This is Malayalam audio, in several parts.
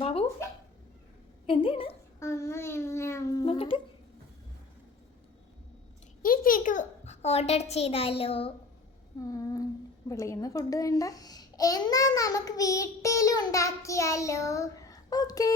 ബാബു എന്താണ് നോക്കട്ടെ. ഈ കേക്ക് ഓർഡർ ചെയ്താലോ? വെളിയിൽ നിന്ന് ഫുഡ് വേണ്ട, എന്നാ നമുക്ക് വീട്ടിൽ ഉണ്ടാക്കിയാലോ? ഓക്കേ.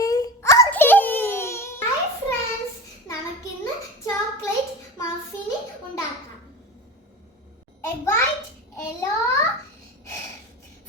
ഹായ് ഫ്രണ്ട്സ്, നമുക്കിന്ന് ചോക്ലേറ്റ് മഫിൻ ഉണ്ടാക്കാം. Egg white, yellow,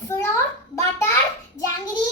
flour, butter, jaggery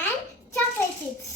and chocolate chips.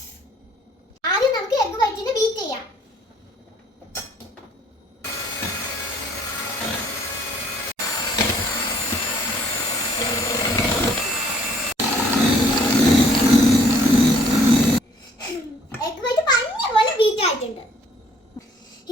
ആദ്യം നമുക്ക് എഗ് വൈറ്റിനെ ബീറ്റ് ചെയ്യാം. എഗ് വൈറ്റ് പഞ്ഞ പോലെ ബീറ്റ് ആയിട്ടുണ്ട്.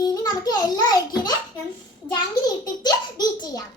ഇനി നമുക്ക് യെല്ലോ എഗ്ഗിനെ ജാംഗരി ഇട്ടിട്ട് ബീറ്റ് ചെയ്യാം.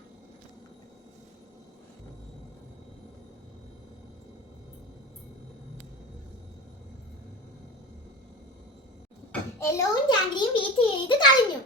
യെല്ലോവും ജാംഗരിയും ബീറ്റ് ചെയ്ത് കഴിഞ്ഞു.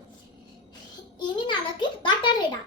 ഇനി നമുക്ക് ബട്ടർ ഇടാം.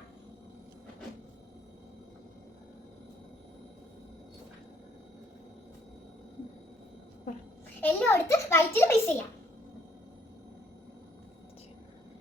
യെല്ലോ എടുത്ത് വൈറ്റിൽ മിക്സ് ചെയ്യാം.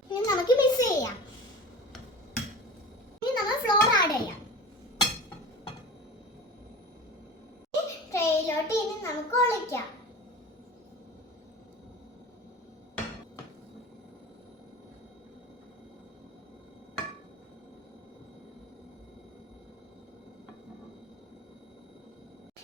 ഇനി നമുക്ക് മിക്സ് ചെയ്യാം. ഇനി നമ്മൾ ഫ്ലോർ ആഡ് ചെയ്യാം. ട്രേയിലോട്ട് ഇനി നമുക്ക് ഒഴിക്കാം.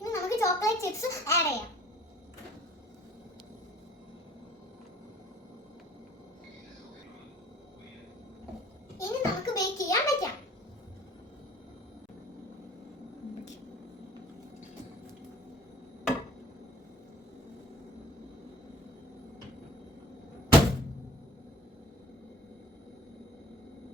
ഇനി നമുക്ക് ചോക്ലേറ്റ് ചിപ്സ് ആഡ് ചെയ്യാം. ഇനി നമുക്ക് ബേക്ക് ചെയ്യാൻ വെക്കാം.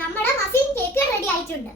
നമ്മുടെ മഫിൻ കേക്ക് റെഡി ആയിട്ടുണ്ട്.